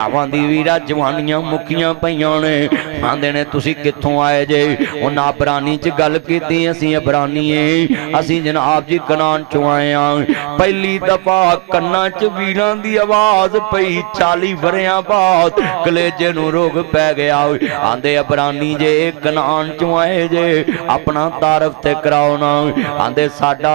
भरावां दी वीरा जवानियां मुक्कियां पईयां ने। आंदे ने तुसी कित्थों आए जे? उन्हां अबरानी च गल कीती, असीं अबरानी ऐ, असीं जनाब जी कनान चों आए हां। पहली दफा कन्नां च वीरां दी आवाज पई, 40 वरियां बाद कलेजे नूं रोग पै गया। आंदे अबरानी जे कनान चों आए जे, अपना तारफ ते कराओ ना। आंदे साडा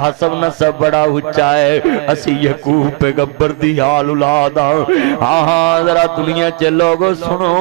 हसब नसब बड़ा उच्चा है, असीं यकूब पैगंबर दी हाल औलाद हां। हाँ हाँ जरा दुनिया च लोगो सुनो,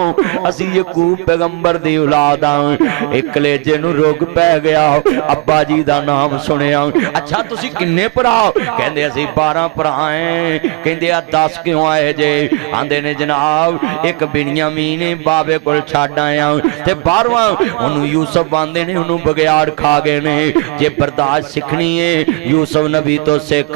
असीं यकूब पैगंबर दी औलाद हां। एक कलेजे नूं रोग पै गया, अब्बा जी दा नाम सुनिया। अच्छा तुसीं किन्ने भरा? कहंदे असीं 12 भरा हैं। कहंदे आ 10 क्यों आए जे? आंदे ने जनाब एक बिन्यामीन बाबे कोल छड्ड आया ते 12वां ओनू यूसुफ आंदे ने, ओनू बगैयाड़ खा गए ने। जे बर्दाश्त सीखनी है यूसुफ नबी तो सिख,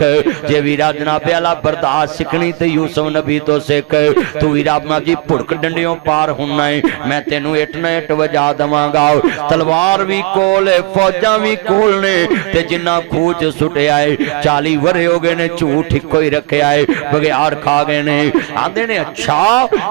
जे वीरा जनाबे आला बर्दाश्त सीखनी ते यूसुफ नबी तो सिख। तू वीरा जी भुड़क डंडियों पार होना है, मैं तेनू इट ना इट वजा देवांगा। तलवार भी कोल है, फौजा भी कोल ने, ते जिन्ना खूह च सुटिया है 40 वरे हो गए ने, झूठ इको ही रखा है, बगैयाड़ खा गए ने। आंदे ने अच्छा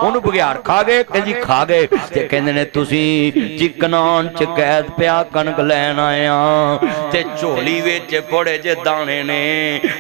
ओनू बगैयाड़ खा गए? कहंदे जी खा गए। ते कहंदे ने तुसी जी कनान च कैद पिया कनक लैन आया, ते झोली विच थोड़े जे दाने ने,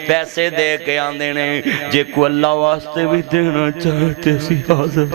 पैसे दे के आंदे ने, जे को अल्लाह वास्ते भी देना चाहे ते सी हाज़िर।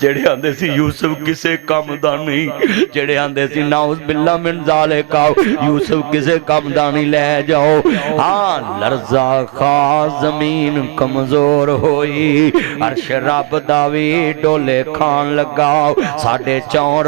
जेड़े आंदे सी यूसुफ किसे काम दा नहीं, जेड़े आंदे सी नाउज़ बिल्ला मिन ज़ालिका यूसुफ किसे काम दा नहीं, ले जाओ। हाँ लर्जा खा जमीन कमजोर होई, अर्श रब दा वी डोले खान लगा। साढ़े चौर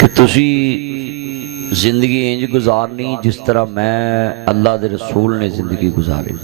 कि तुसी जिंदगी इंज गुजारनी जिस तरह मैं अल्लाह दे रसूल ने जिंदगी गुजारी।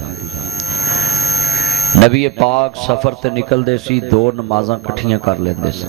नबी पाक सफर ते निकलते सी, 2 नमाज़ां कट्ठियां कर लेंदे सी।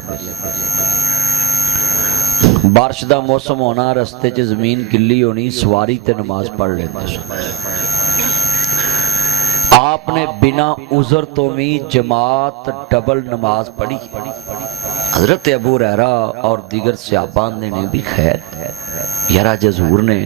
बारिश का मौसम होना, रस्ते च जमीन गिली होनी, सवारी ते नमाज पढ़ लेंदे सी। आपने बिना उज़र तो भी जमात डबल नमाज पढ़ी। हजरत अबू हुरैरा और दीगर सहाबा ने भी खैर यार अज हजूर ने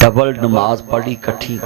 डबल नमाज पढ़ी कट्ठी,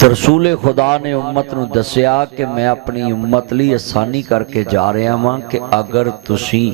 तो रसूल खुदा ने उम्मत नूं दसिया कि मैं अपनी उम्मत लई आसानी करके जा रहा वां कि अगर तुसी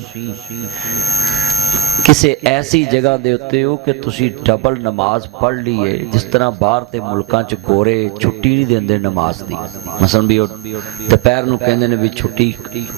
किसी ऐसी जगह दे उत्ते हो कि तुसी डबल नमाज पढ़ ली है, जिस तरह बाहर के मुल्कां च गोरे छुट्टी नहीं देंदे नमाज दी, मसलन भी दोपहर नूं कहंदे ने भी छुट्टी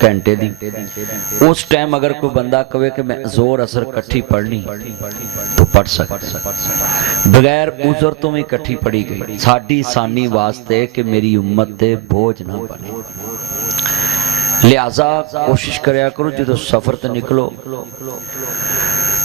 घंटे दी, उस टाइम अगर कोई बंदा कहे कि मैं जोर असर कट्ठी पढ़नी तो पढ़ सकता, बगैर उज़र तो भी कट्ठी पढ़ी गई साडी आसानी वास्ते कि मेरी उम्मत ते बोझ ना बने। लिहाजा कोशिश करया करो जो सफर ते निकलो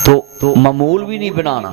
तो मामूल भी नहीं बनाना,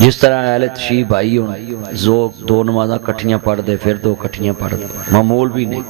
जिस तरह अहले तशरीफ भाई हुण जो 2 नमाज़ां कट्ठियां पढ़ते फिर 2 कट्ठियां पढ़ते, मामूल भी नहीं।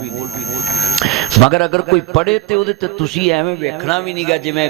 मगर अगर कोई पढ़े तो उहदे ते तुसी एवें वेखना भी नहीं गा जिवें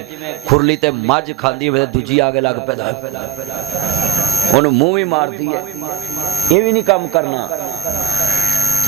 खुरली ते मझ खांदी होवे दूजी आगे लग पैदा उहनूं मूँह भी मारती है, ये भी नहीं काम करना।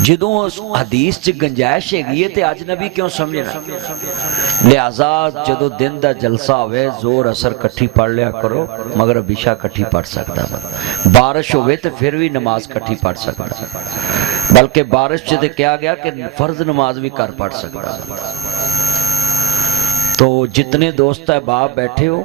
जदों उस हदीस च गंजाइश हैगी है तो अजनबी क्यों समझना। लिहाजा जदों दिन का जलसा होवे जोर असर कट्ठी पढ़ लिया करो, मगर अबिशा कट्ठी पढ़ सकता, बारिश होवे तो फिर भी नमाज कट्ठी पढ़ सकता, बल्कि बारिश च कहा गया कि फर्ज नमाज भी कर पढ़ सकता। तो जितने दोस्त है बाप बैठे हो,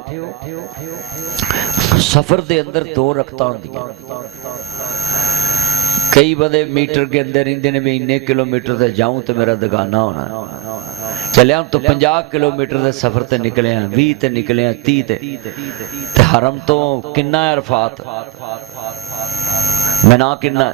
सफर के अंदर 2 रकतां होंदियां। कई बंदे मीटर के अंदर रहते हैं भी इन्ने किलोमीटर से जाऊँ तो मेरा दुगाना होना, चलिया तो 50 किलोमीटर के सफर से निकले 20 ते निकले 30 ते हरम तो किन्ना अरफात मना किन्ना,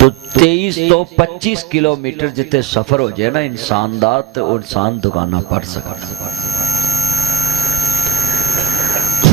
तो 23 तो 25 किलोमीटर जिते सफर हो जाए ना इंसान का तो इंसान दुगाना पढ़ सकता।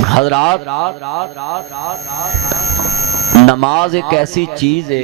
हज़रात नमाज एक ऐसी चीज है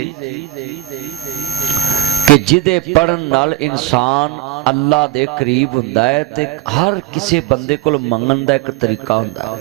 कि जिदे पढ़न नाल इंसान अल्लाह दे करीब हुंदा है ते हर किसी बंदे कोल मंगण दा एक तरीका हुंदा है।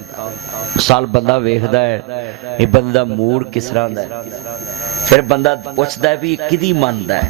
मिसाल बंदा वेखदा है ये बंदे दा मूड किस तरह दा है, फिर बंदा पुछदा है भी किदी मनदा है,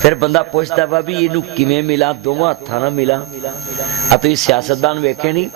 फिर बंदा पुछदा वा भी इनू किवें मिला, दोवां हत्थां नाल मिला। आ तुसीं सियासतदान वेखे नहीं,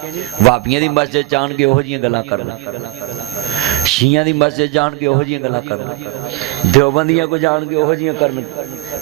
वाबियां दी मस्जिद जाण के ओहो जिहियां गल्लां करन, ਸ਼ੀਆਂ ਦੀ ਮਸਜਿਦ ਜਾਣ ਕੇ ਉਹੋ ਜਿਹੀਆਂ ਗੱਲਾਂ ਕਰਨ, ਦਿਓਬੰਦੀਆਂ ਕੋ ਜਾਣ ਕੇ ਉਹੋ ਜਿਹੀਆਂ ਕਰਨ,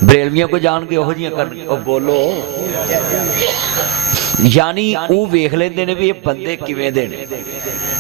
ਬਰੇਲਵੀਆਂ ਕੋ ਜਾਣ ਕੇ ਉਹੋ ਜਿਹੀਆਂ ਕਰਨ। ਉਹ ਬੋਲੋ, ਯਾਨੀ ਉਹ ਵੇਖ ਲੈਂਦੇ ਨੇ ਵੀ ਇਹ ਬੰਦੇ ਕਿਵੇਂ ਦੇ ਨੇ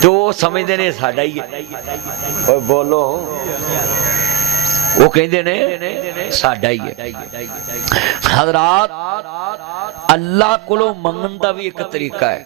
ਤੇ ਉਹ ਸਮਝਦੇ ਨੇ ਸਾਡਾ ਹੀ ਹੈ। ਉਹ ਬੋਲੋ, ਉਹ ਕਹਿੰਦੇ ਨੇ ਸਾਡਾ ਹੀ ਹੈ। ਹਜ਼ਰਾਤ, ਅੱਲਾਹ ਕੋਲੋਂ ਮੰਗਣ ਦਾ ਵੀ ਇੱਕ ਤਰੀਕਾ ਹੈ।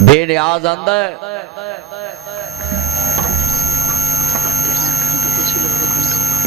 ਬੇਨਿਆਜ਼ ਆਂਦਾ ਹੈ,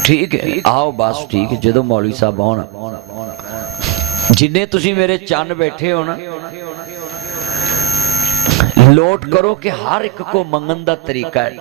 ठीक है आओ बस ठीक है, जो मौलवी साहब आउण, जिन्ने तुसी मेरे चन्न बैठे हो ना, नोट करो कि हर एक को मंगन दा तरीका है।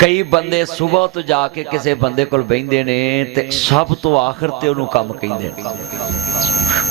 कई बंदे सुबह तो जाके किसी बंदे कोल बहिंदे ने ते सब तो आखिर ते उन्होंने काम कहिंदे ने।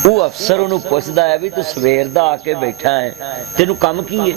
वो अफसर उन्होंने पुछदा है भी तू सवेर दा आके बैठा है, तेनू काम की है?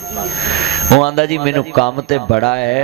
वो आंदा जी मैनू काम ते बड़ा है,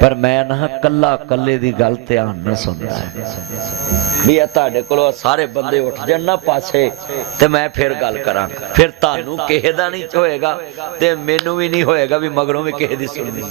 पर मैं ना कल्ला कल्ले दी गल ध्यान ना सुनदा है भी तुहाडे कोलों सारे बंदे उठ जाण ना पासे ते मैं फिर गल करांगा, फिर तुहानू किसे दा नहीं होएगा ते मैनू भी नहीं होएगा भी मगरों भी किसे दी सुननी।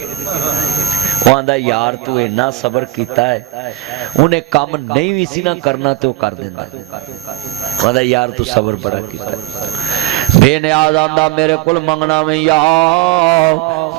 वो आंदा यार तू इन्ना सबर कीता है, उन्हें काम नहीं भी सी ना करना तो कर दिंदा। आंदा यार तू सबर बड़ा कीता। बेनियाज आंदा मेरे कुल मंगना में या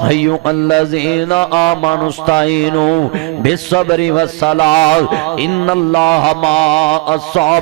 हय्यु अल्लज़ीना आमनुस्ताइनु बिस्सब्रि वस्सलाह इन्नल्लाह माअस-साबिरीन।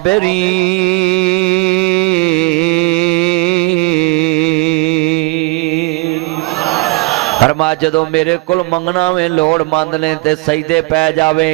फरमा जदों मेरे कोल मंगना में लोड़ मंद ने ते सजदे पै जावे,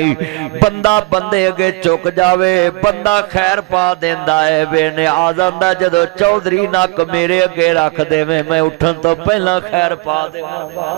बंदा बंदे अगे झुक जावे, बंदा खैर पा देंदा है। बेनियाज आंदा जदों चौधरी नक मेरे अगे रख देवे, मैं उठन तो पहला खैर पा देवांगा।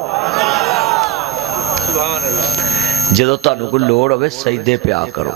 जदों तुहानू कोई लोड़ होवे सजदे पिया करो।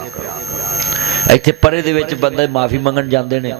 इत्थे परे दे विच बंदे माफी मंगण जांदे ने,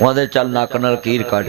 ओहदे चल नक नाल कीर कढ,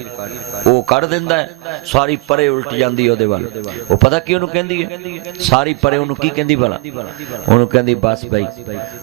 वो कढ दिंदा है, सारी परे उल्ट जांदी ओहदे वल। वो पता की ओनू कहंदी है सारी परे, ओनू की कहंदी भला? ओनू कहंदी बस भाई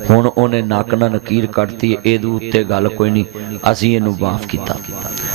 हुण ओने नक नाल नकीर कढती, इहदे उत्ते गल कोई नहीं, असीं इहनू माफ कीता।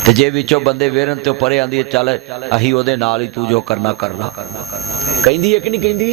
ते जे विचों बंदे वेरन ते परे आंदी है चल अहीं ओहदे नाल ही तू जो करना कर ला, कहंदी है कि नहीं कहंदी?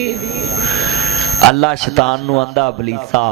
अल्लाह शैतान नू आंदा अबलीसा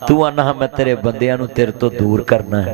तू आना मैं तेरे बंदियां नू तेरे तो दूर करना है,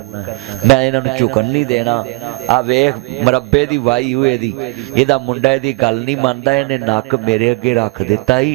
मैं इन्हां नू झुकन नहीं देना। आ वेख मरब्बे दी वाई हुए दी, इहदा मुंडा इहदी गल नहीं मनदा, इहने नक मेरे अगे रख दिता ही।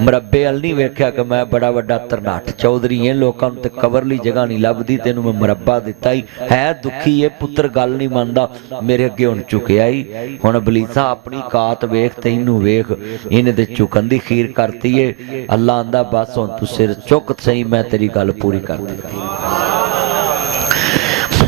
मरब्बे अल नहीं वेख्या कि मैं बड़ा वड्डा तरनाट चौधरी है, लोकां नू ते कवरली जगह नहीं लभदी, तैनू मैं मरब्बा दिता ही है। दुखी है पुत्र गल नहीं मनदा, मेरे अगे हुण झुकिया ही। हुण अबलीसा अपनी कात वेख ते इनू वेख, इहने ते झुकन दी खीर करती है। अल्लाह आंदा बस हुण तू सिर चुक सही, मैं तेरी गल पूरी कर दी।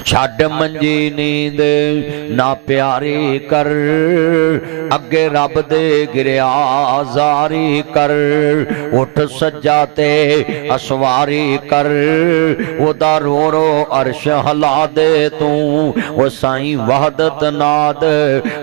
छड़ मंजी नींद ना प्यारी कर, अगे रब दे गिरिया जारी कर, उठ सज्जा ते असवारी कर, ओदा रो रो अर्श हला दे तू, ओ साईं वहदत नाद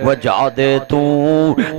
वजा दे तू,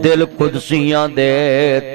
दिल कुदसियां दे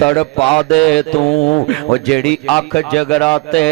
तड़पा दे तू, ओ जेड़ी अख जगराते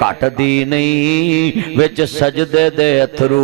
घट दी नहीं, विच सजदे दे अथरू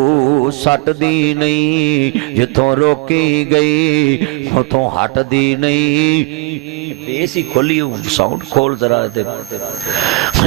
सटदी नहीं, जिथों रोकी गई उथों हटदी नहीं। बेस ही खोली साउंड खोल जरा,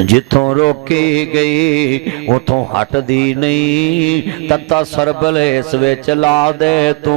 जिथों रोकी गई उथों हटदी नहीं, तत्ता सरबल इस विच ला दे तू,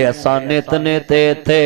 असा नित नित इत्थे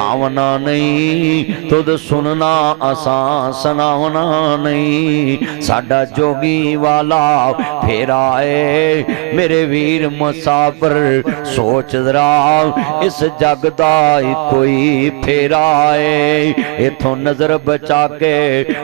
आवना नहीं, तुद सुनना असा सुनावना नहीं, साडा जोगी वाला फेरा है मेरे वीर मुसाफिर, सोच जरा इस जग दा कोई फेरा है, इथों नजर बचा के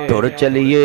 टुर चलिए,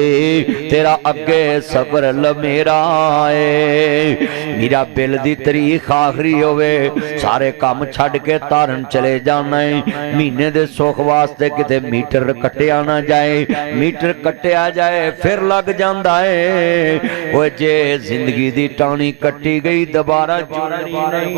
तेरा अगे सफर लमेरा है। मेरा बिल दी तरीक आखरी होवे, सारे काम छड़ के तारन चले जाना है, महीने दे सुख वास्ते किते मीटर कटिया ना जाए, मीटर कटिया जाए फिर लग जांदा है। वो जे जिंदगी दी टाणी कट्टी गई दोबारा जुड़नी नहीं।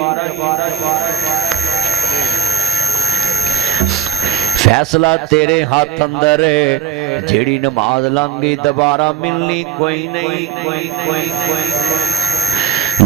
फैसला तेरे हाथ अंदर है, जेड़ी नमाज लंघी दोबारा मिलनी कोई नहीं।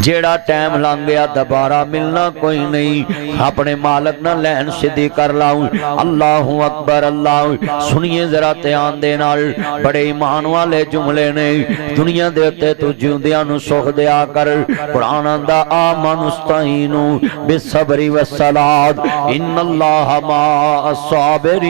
जेड़ा टाइम लंघ गया दोबारा मिलना कोई नहीं। अपने मालक ना लैन सीधी कर लाऊं। अल्लाहु अकबर अल्लाह। सुनिए जरा ध्यान दे नाल, बड़े ईमान वाले जुमले ने। दुनिया दे उत्ते तू जिंदियां नूं सुख दिया कर। कुरान आंदा आमनुस्ताइनु बिसब्री वस्सलात इन्नल्लाह माअस साबिरीन।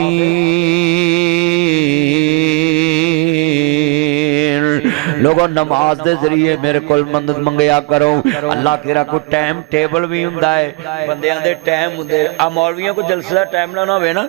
लोगों नमाज के जरिए मेरे को मदद मंगया करो। अल्लाह तेरा कोई टाइम टेबल भी हुंदा है, बंदियां दे टाइम हुंदे। आ मौलवियों को जलसे दा टाइम ना होवे ना,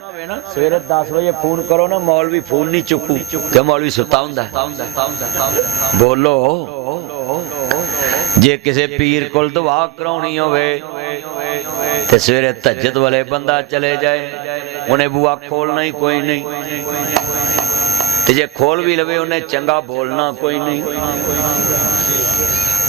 सवेरे 10 बजे फोन करो ना, मौलवी फोन नहीं चुकू कि मौलवी सुता हुंदा है। बोलो जे किसी पीर कोल दुआ कराउणी होवे ते सवेरे तहज्जुद वाले बंदा चले जाए, उन्हें बुआ खोलना ही कोई नहीं, ते जे खोल भी लवे उन्हें चंगा बोलना कोई नहीं।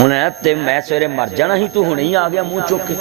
उन्हें ते मैं सवेरे मर जाना ही, तू हुणे ही आ गया मुंह चुक के।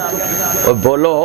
बोलो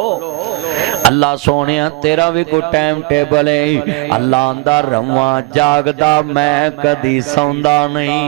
अल्लाह सोने तेरा भी कोई टाइम टेबल है। अल्लाह आंदा रवा जागदा मैं कदी सौंदा नहीं।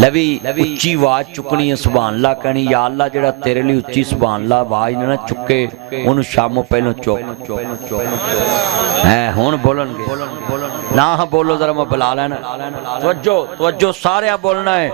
लवी उच्ची आवाज चुकनी है, सुभान अल्लाह कहनी, या अल्लाह जेड़ा तेरे लिए उच्ची सुभान अल्लाह आवाज ना चुके उन्होंने शामों पहलों चुक है। हुण बोलणगे ना, हाँ बोलो जरा मैं बुला लेना। तवज्जो तवज्जो सारे बोलना है।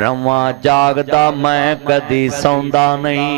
रवा जागदा मैं कदी सौंदा नहीं।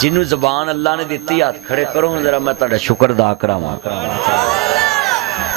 जिन्नू ज़बान अल्लाह ने दिती हाथ खड़े करो जरा, मैं तुहाडा शुक्र अदा करावां।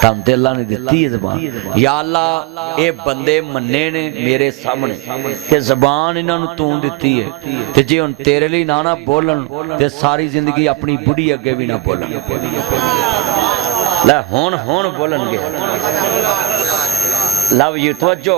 तम ते अल्लाह ने दिती है ज़बान। या अल्लाह ये बंदे मन्ने ने मेरे सामने कि ज़बान इन्हां नूं तूं दिती है, ते जे हुण तेरे लिए ना ना बोलन ते सारी जिंदगी अपनी बुढ़ी अगे भी ना बोलन। लै हुण हुण बोलणगे। लव यू तवज्जो।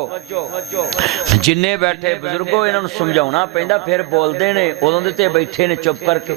जिन्ने बैठे बुजुर्गो इन्हों समझाना पैंदा, फिर बोलते ने उदों दे ते बैठे ने चुप करके।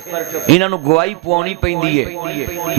इन्हों गवाही पवानी पैंदी है।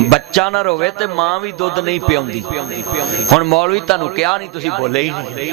बच्चा ना रोवे ते मां भी दुध नहीं पियाउंदी। हुण मौलवी तुहानूं कहा नहीं, तुसीं बोले ही नहीं।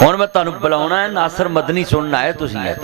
हुण मैं तुहानूं बुलाउणा है, नासर मदनी सुनना है तुसीं।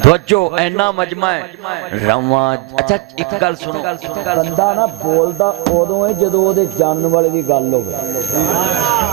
तवज्जो इन्ना मजमा है रवा। अच्छा एक गल सुनो, बंदा ना बोलदा उदों है जदों ओहदे जानन वाले दी गल होवे।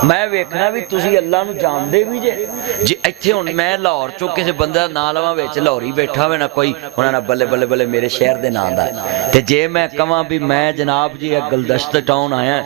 मैं वेखना भी तुसीं अल्लाह नूं जानदे भी जे इत्थे हुण मैं लाहौर चों किसी बंदे दा नां लवां, विच लाहौरी बैठा होवे ना कोई, उन्हां ने बल्ले बल्ले बल्ले मेरे शहर दे नां दा, ते जे मैं कहां भी मैं जनाब जी गुलदस्त टाउन आया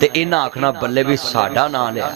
ते इन्हां आखना बल्ले भी साडा नां लिया।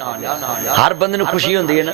हर बंदे नूं खुशी हुंदी है ना।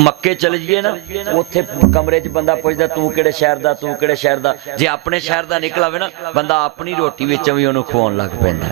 मक्के चले जाइए ना, उत्थे कमरे च बंदा पुछदा तू किहड़े शहर दा, तू किहड़े शहर दा। जे अपने शहर दा निकल आवे ना बंदा, अपनी रोटी विचों भी उहनूं खवाउण लग पैंदा।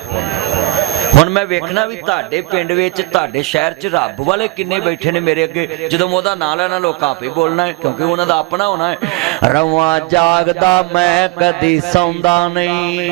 हुण मैं वेखना भी तुहाडे पिंड विच तुहाडे शहर च रब वाले किन्ने बैठे ने मेरे अगे। जदों ओहदा नां लेना लोक आपे बोलना है, क्योंकि उन्हां दा अपना होना है। रवा जागदा मैं कदी सौंदा नहीं।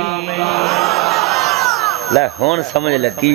ले हुण समझ लगी।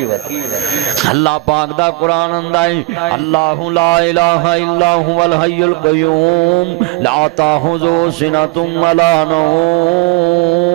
अल्लाह पाक दा कुरान आंदा है, अल्लाहु ला इलाहा इल्ला हुवल हय्युल क़य्यूम ला ताखुज़ु सिनतुम वला नौम।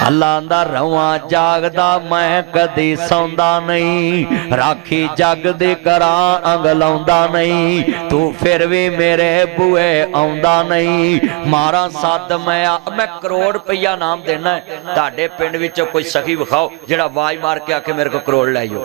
अल्लाह आंदा रवा जागदा मैं कदी सौंदा नहीं। राखी जग दी करा अंग लाउंदा नहीं, तू फिर भी मेरे बुए आउंदा नहीं। मारा सद मैं करोड़ रुपया नाम देना है। तुहाडे पिंड विचों कोई सखी विखाओ जेड़ा आवाज मार के आके मेरे को करोड़ लाइयो।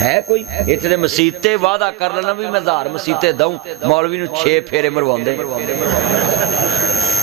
है कोई इत्थे दे मसीते वादा कर लेना भी मैं 1000 मसीते दूं, मौलवी नूं 6 फेरे मरवाउंदे।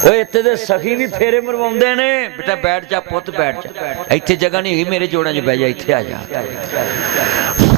इत्थे दे सखी भी फेरे मरवाउंदे ने। बेटा बैठ जा पुत बैठ जा, इत्थे जगह नहीं है मेरे जोड़ां च बह जा, इत्थे आ जा।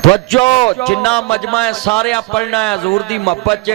तवज्जो जिन्ना मजमा है सारे पढ़ना है हजूर दी मोहब्बत च।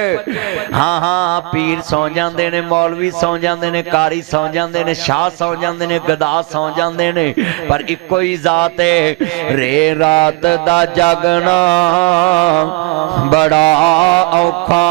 हाँ हाँ पीर सौ जांदे ने, मौलवी सौ जांदे ने, कारी सौ जांदे ने, शाह सौ जांदे ने, गदा सौ जांदे ने, पर इक्को ही जात है। रे रात दा जागना बड़ा औखा,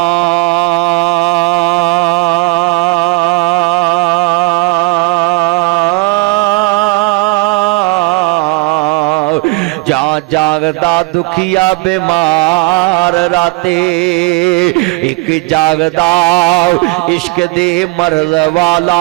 जागदा दुखिया बीमार राते, एक जागदा इश्क दे मर्द वाला,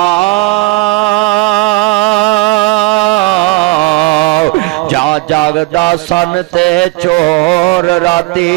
जा जागदा सन ते चोर राती,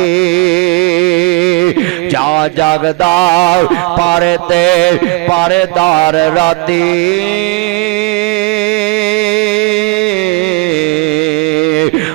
जा जागदा पारे ते पारेदार राती।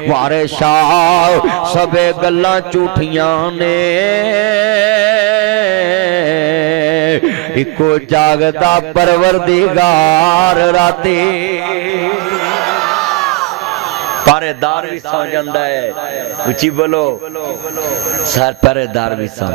वारे शाह सबे गल्लां झूठियां ने इको जागदा परवरदिगार राती पहरेदार भी सौ जाता है उची बोलो सर पहरेदार भी सौ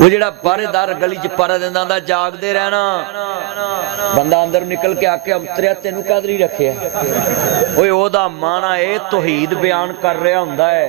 वो जेड़ा पहरेदार गली च पहरा देंदा हुंदा जागदे रहना बंदा अंदर निकल के आके अंतरिया तेनू कादरी रखे ओए ओदा माना ए तौहीद बयान कर रहा हुंदा है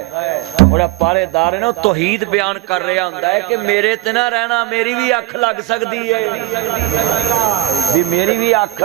ओड़ा पहरेदार है ना तौहीद बयान कर रहा हुंदा है कि मेरे ते ना रहना मेरी भी अख लग सकदी है भी मेरी भी अख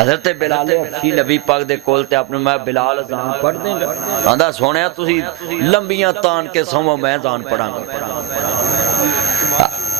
हज़रत बिलाल हबशी नबी पाक दे कोल ते अपने मैं बिलाल अज़ान पढ़ देंगा आंदा सोनिया तुसी लंबियां तान के सोवो मैं अज़ान पढ़ांगा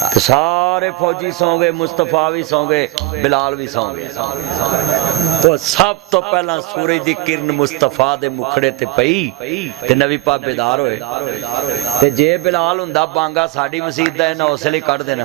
तो सारे फौजी सौ गए मुस्तफा भी सौ गए बिलाल भी सौ गए तो सब तो पहला सूरज की किरण मुस्तफा दे मुखड़े ते पई ते नबी पाक बेदार होए ते जे बिलाल हुंदा बांगा साडी मसीत दा इन्हां उसले कढ देना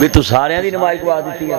भी तू सारियां दी नमाज़ गवा दित्ती है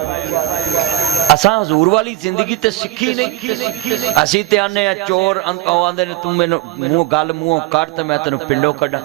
असां हजूर वाली जिंदगी ते सिक्खी नहीं असीं ते आने चोर आंदे ने तू मैनू मूंह गल मूंहों कढ ते मैं तैनूं पिंडों कढां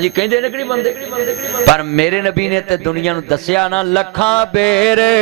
जी कहंदे ने कि बंदे पर मेरे नबी ने ते दुनिया नूं दस्सिया ना लखां बेरे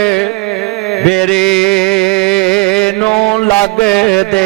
नूं लगदे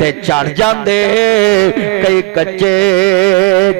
ते चढ़ जांदे कई कच्चे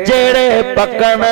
जेड़े पकण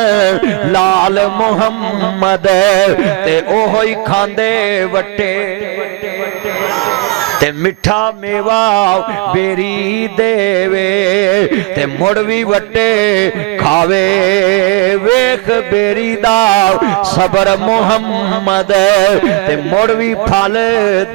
लाल मुहम्मद ते ओहो ही खांदे वट्टे ते मिठा मेवा बेरी देवे ते मुड़ भी वट्टे खावे वेख बेरी दा सबर मुहम्मद ते मुड़ भी फल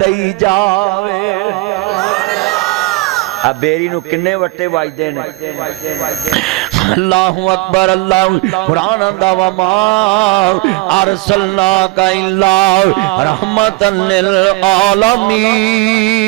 दई जावे आ बेरी नूं किन्ने वट्टे वजदे ने अल्लाहु अकबर अल्लाह कुरान आंदा वा मा अरसलनाका इल्ला रहमतन लिल आलमीन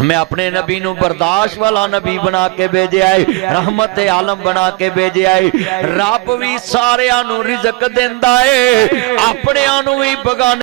मैं अपने नबी नूं बर्दाश्त वाला नबी बना के भेजे आए रहमत आलम बना के भेजे आए रब भी सारियां नूं रिज़्क देंदा है अपने नूं भी बगाने